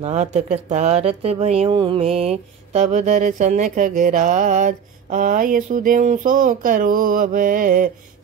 नाथ कस्तारत भयूं में तब दर्शन खगराज। आय सुदेव सो करो अब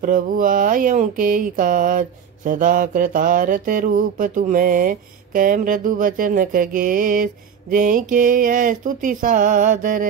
प्रभु आयऊ के काज। सदा कृतारथ रूप तुम्हें कै मृदु वचन खगेश। जय के स्तुति सादर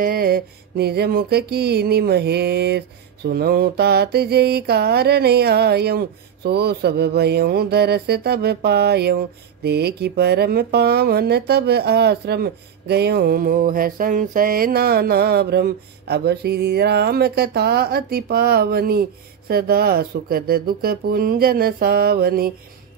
निज मुख की निमहेश। सुनो तात जय कारण आयऊ सो सब भयऊ दरस तब पायऊ। देखी परम पावन तब आश्रम गयो मोह संशय नाना भ्रम। अब श्री राम कथा अति पावनी सदा सुखद दुख पुंजन सावनी।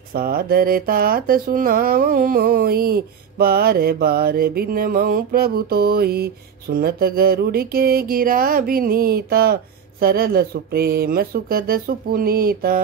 सादर तात सुनावऊँ मोई बार बार बिनमऊँ प्रभु तोई। सुनत गरुड़ के गिरा बिनीता सरल सुप्रेम सुखद सुपुनीता।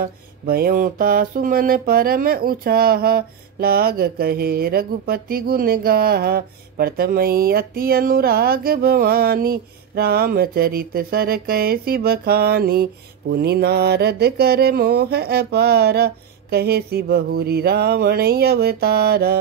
भयऊँ ता सुमन परम उछाहा लाग कहे रघुपति गुण गाहा। प्रथमई अति अनुराग भवानी रामचरित सर कैसी बखानी। पुनि नारद कर मोह अपारा कहे सि बहुरी रावण अवतारा।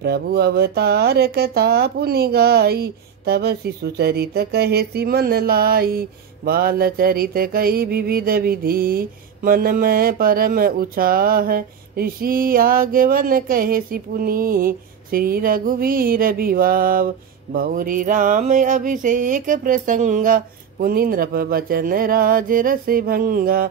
प्रभु अवतार कथा पुनि गाई तब शिशु चरित कहे सि मन लाई। बाल चरित कई विविध विधि मन में परम उछाह। ऋषि आगवन कहे सि पुनि श्री रघुवीर विवाह। बहुरी राम अभिषेक प्रसंगा पुनि नृप बचन राज रस भंगा।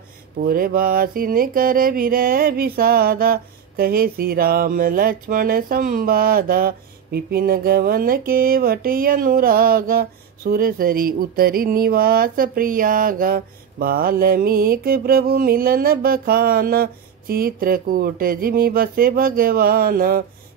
पुरवासिन कर विरह विषादा कहे श्री राम लक्ष्मण संवादा। विपिन गवन केवट अनुरागा सुरसरी उतरी निवास प्रियागा। बाल्मीक प्रभु मिलन बखाना चित्रकूट जिमि बसे भगवाना।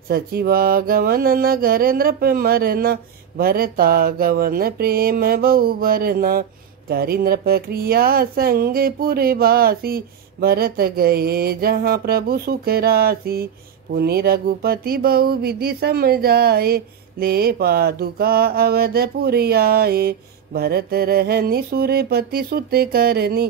सचिवा गवन नगर नृप मरना भरता गवन प्रेम बहु बरना। करि नृप क्रिया संग पुरवासी भरत गए जहाँ प्रभु सुख राशि। पुनि रघुपति बहु विधि समझाए ले पादुका अवधपुर आए। भरत रहनि सुरपति सुत करनी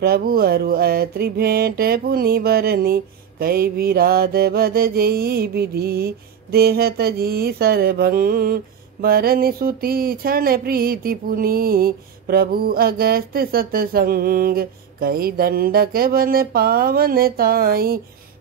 प्रभु अरु अत्रि भेंट पुनि बरनी। कई विराध बद जई विधि देह तजी सरभंग। बरनि सुति क्षण प्रीति पुनि प्रभु अगस्त सतसंग। कई दंडक बन पावन ताई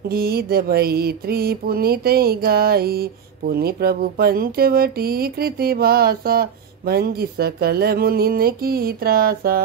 गीत मैत्री पुनि तई गाई। पुनि प्रभु पंचवटी कृति भाषा भंज सकल मुनिन की त्रासा।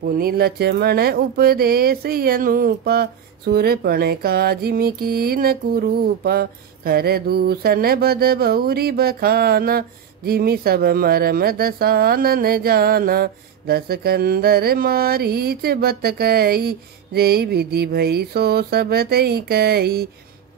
पुनि लक्ष्मण उपदेश अनुपा सुरपण का जिमि कीन कुरूपा। खर दूषण बद बहुरी बखाना जिमि सब मरम दसानन जाना। दस कंदर मारीच बत कई जय विधि भई सो सब तई कई।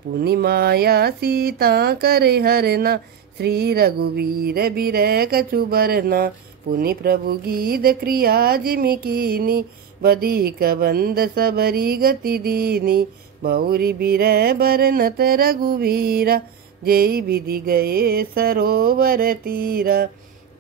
पुनि माया सीता कर हरना श्री रघुवीर बिरह कछु बरना। पुनि प्रभु गीत क्रिया जिमि कीनी बधिक बंद सबरी गति दीनी। बहुरी बिरह बरनत रघुवीरा जय विधि गए सरोवर तीरा।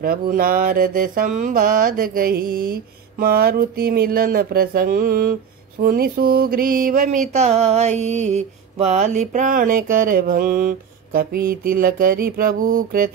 प्रभु नारद संवाद कही मारुति मिलन प्रसंग। सुनि सुग्रीव मिताई बाली प्राण कर भंग। कपि तिल करि प्रभु कृत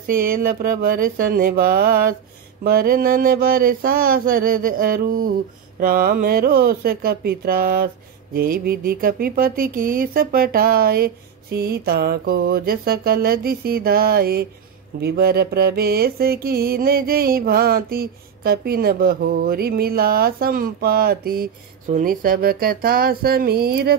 सेल प्रबर सनवास। बरनन बरसा शरद अरु राम रोष कपि त्रास। जय विधि कपिपति की सपटाए सीता को जस सकल दिशि धाये। विवर प्रवेश कीन जय भांति कपिन बहोरी मिला संपाति। सुनि सब कथा समीर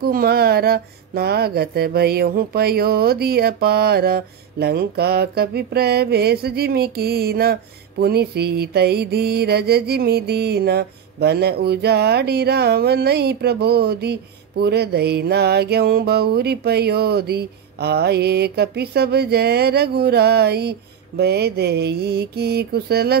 कुमारा नागत भयहु पयोधि अपारा। लंका कपि प्रवेश जिमि कीना पुनि सीतई धीरज जिमि दीना। बन उजाड़ी राम नई प्रबोधि पुर दई नाग्यऊ बहुरी पयोधि। आए कपि सब जय रघुराई वैदेही की कुशल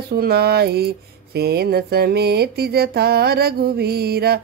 सुनाई। सेन समेत जथा रघुवीरा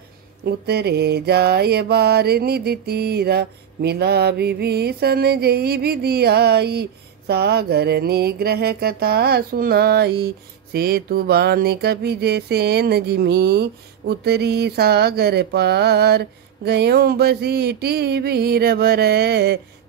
उतरे जाय बार निधि तीरा। मिला विभीषण जय विधि आई सागर निग्रह कथा सुनाई। सेतु बान कपि जे सेन जिमि उतरी सागर पार। गयों बसीटी वीर बर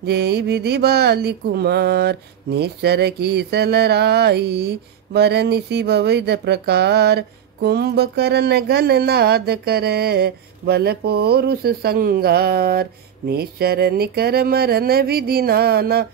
जय विधि बाली कुमार निश्चर की सलराई बरनिसी बविध प्रकार कुंभकर्ण घन नाद करे बल पोरुष संगार निश्चर निकर मरन विधि नाना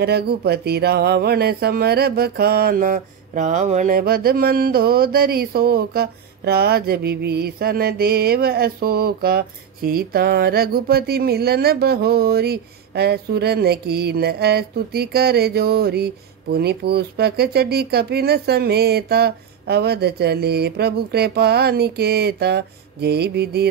रघुपति रावण समर बखाना रावण बध मंदोदरी शोका राज विभीषण देव अशोका सीता रघुपति मिलन बहोरी असुरन कीन स्तुति कर जोरी पुनि पुष्पक चढ़ी कपिन समेता अवध चले प्रभु कृपा निकेता जय विधि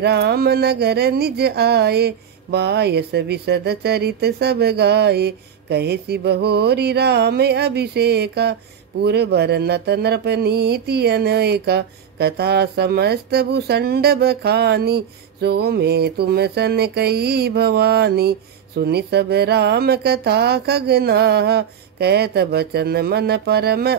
राम नगर निज आए बायस विशद चरित सब गाये कहे सि बहोरी राम अभिषेका पुरबर नत नृप नीति अनेका कथा समस्त भूषंड बखानी सो में तुम सन कई भवानी सुनि सब राम कथा खगनाहा कहत बचन मन परम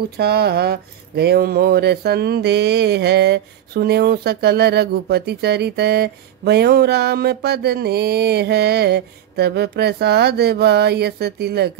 उछाहा गयो मोर संदेह सुन्यो सकल रघुपति चरित भयो राम पद ने है तब प्रसाद बायस तिलक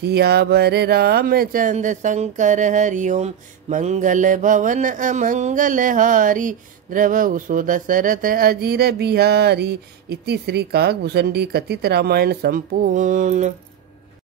सियावर रामचंद्र शंकर हरिओम मंगल भवन अमंगल हारी द्रवहु सो दशरथ अजीर बिहारी। इति श्री काकभूषणी कथित रामायण संपूर्ण।